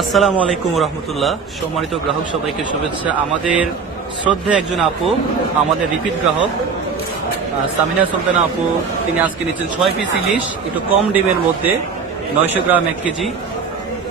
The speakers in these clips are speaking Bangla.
আসসালামু আলাইকুম রহমতুল্লাহ। সম্মানিত গ্রাহক সবাইকে শুভেচ্ছা। আমাদের শ্রদ্ধে একজন আপু, আমাদের রিপিট গ্রাহক সামিনা সুলতানা আপু, তিনি আজকে নিচ্ছেন 6 পিস ইলিশ, একটু কম ডিমের মধ্যে 900 গ্রাম 1 কেজি।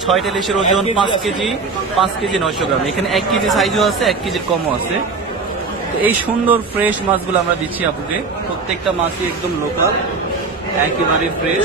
6টা ইলিশের ওজন 5 কেজি, 5 কেজি 900 গ্রাম। এখানে 1 কেজি সাইজও আছে, 1 কেজির কমও আছে। তো এই সুন্দর ফ্রেশ মাছগুলো আমরা দিচ্ছি আপুকে। প্রত্যেকটা মাছই একদম লোকাল, একেবারে ফ্রেশ।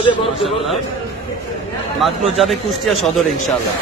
মাছগুলো যাবে কুষ্টিয়া সদরে ইনশাআল্লাহ।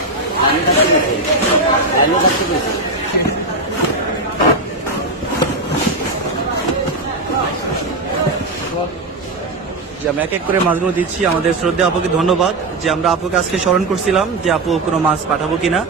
যে আমি এক এক করে মাছগুলো দিচ্ছি। আমাদের শ্রদ্ধা আপুকে ধন্যবাদ যে আমরা আপুকে আজকে স্মরণ করছিলাম যে আপু কোনো মাছ পাঠাবো কিনা।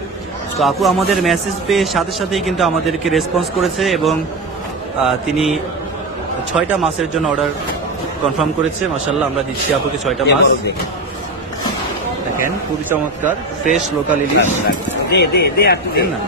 তো আপু আমাদের মেসেজ পেয়ে সাথে সাথেই কিন্তু আমাদেরকে রেসপন্স করেছে এবং তিনি 6টা মাছের জন্য অর্ডার কনফার্ম করেছে। মাশাআল্লাহ, আমরা দিচ্ছি আপুকে 6টা মাছ। দেখেন খুবই চমৎকার ফ্রেশ লোকাল ইলিশ। না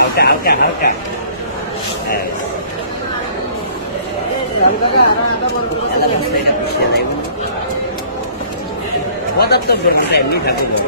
হালকা হালকা হালকা পদার্থ এমনি থাকবে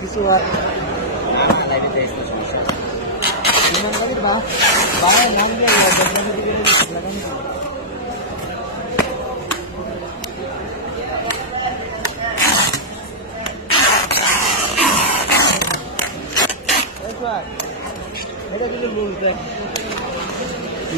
কিছু আর সমস্যা নাম দিয়ে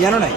জানো নাই